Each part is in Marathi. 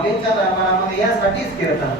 माऊलींच्या दरबारामध्ये यासाठीच कीर्तन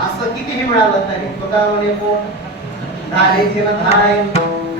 असं कितीही मिळालं तरी तुका म्हणे पोट धारेचे न धाय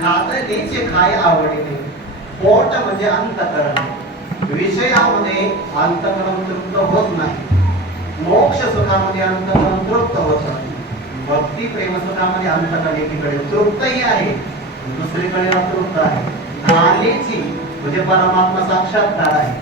घातलीचे खाय आवडीने. पोट म्हणजे अंतकरण, विषयामध्ये अंतकरण तृप्त होत नाही. मोक्ष सुखामध्ये अंतकरण तृप्त होत, भक्ती प्रेम सुखामध्ये अंतकरण एकीकडे तृप्तही आहे, दुसरीकडे अतृप्त आहे. धानेची म्हणजे परमात्मा साक्षात्कार आहे.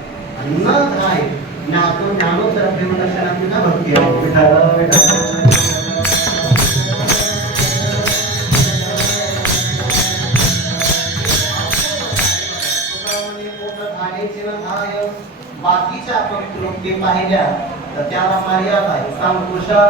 न धाय ज्ञातो ज्ञानोत्तर प्रेम दर्शनात तुझा भक्ती आहे. विठ्ठल विठ्ठल बाकीच्या आपण तृप्ती पाहिल्या तर त्याला मर्यादा आहे. सांकुशा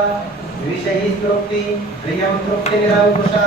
विषयी तृप्ती, प्रियम तृप्ती निरंकुशा.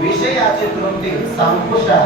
विषयाची तृप्ती सांकुशा,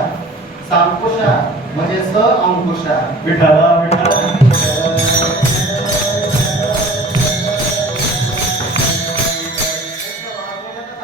सांकुशा म्हणजे स अंकुशा. विठ्ठला विठ्ठला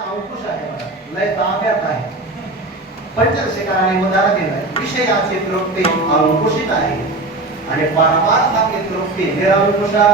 अंकुश आहे, लय ताब्यात आहे. पंचरसिकाने उदाहरण दिलं, विषयाची तृप्ती अंकुशित आहे आणि परमार्थाची तृप्ती निरंकुशा.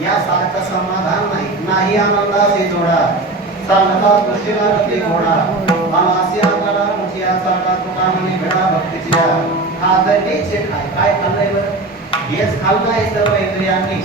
यासारखं समाधान नाही आनंदाचे जोडा. सांगता दृष्टीला गती घोडा अनासी आकारा मुखिया सारखा तुका म्हणे भेडा भक्तीच्या. आदरणीचे काय खाल्लंय बरं? हेच खाल्लंय सर्व इंद्रियांनी.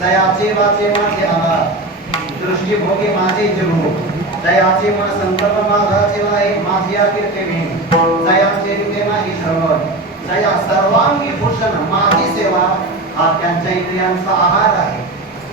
जयाचे वाचे माझे आला, दृष्टी भोगे माझे जीव. जयाचे मन संकल्प माझाचे वाहे माझी कीर्ती मी. जयाचे रिते नाही श्रवण, जया सर्वांगी भूषण माझी सेवा. हा त्यांच्या इंद्रियांचा आहार आहे.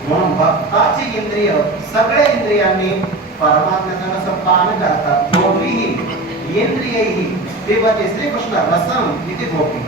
म्हणून भक्ताची इंद्रिय सगळे इंद्रियांनी परमात्म्याचं रस पान करतात. दोन्हीही इंद्रियही देवते श्रीकृष्ण रसम इथे भोगी,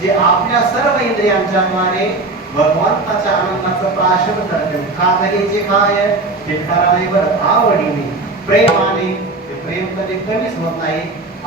जे आपल्या सर्व इंद्रियांच्या द्वारे भगवंताच्या आनंदाचं प्राशन करते. खादरीचे काय चिटकाराने वर आवडीने प्रेमाने, ते प्रेम कधी कमीच होत नाही.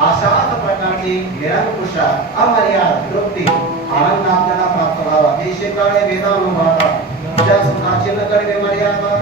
अशाच प्रकारची निरंकुशा अमर्याद तृप्ती आनंद आपल्याला प्राप्त व्हावा. देशे काळे वेदानुभावा, ज्या सुखाची न करवे मर्यादा,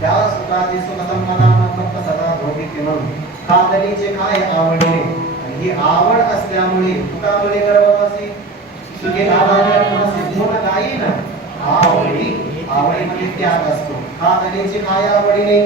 त्या सुखाची सुख समाधान फक्त सदा भोगी म्हणून. कादलीचे काय आवडीने, आणि ही आवड असल्यामुळे तुका म्हणे गर्भवासी सुखी नादाने गुण गायीन. आवडी आवडीमध्ये त्याग असतो. कादलीचे काय आवडीने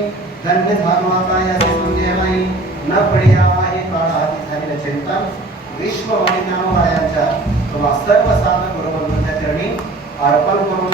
जन्म झाला काय असे समजे नाही. न पडिया आहे काळात झालेलं चिंतन. विश्व आणि ज्ञानोबायांच्या तुम्हा सर्व साधक गुरुवंतांच्या चरणी अर्पण करून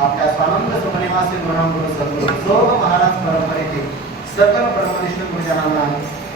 आपल्या स्वानंद सुखनिवासी गुरुनामगुरु सद्गुरु जोग महाराज परंपरेतील सकल ब्रह्मनिष्ठ गुरुजनांना,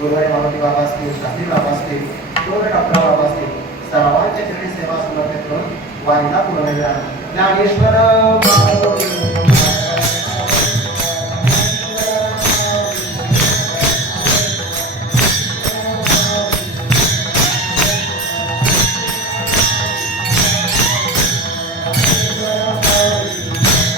गुरुवारी बाबाजी बाबा असतील, शास्त्री बाबा असतील, दोन डॉक्टर बाबा असतील, सर्वांच्या चरणी सेवा समर्पित करून वाहिदा पूर्ण ज्ञानेश्वर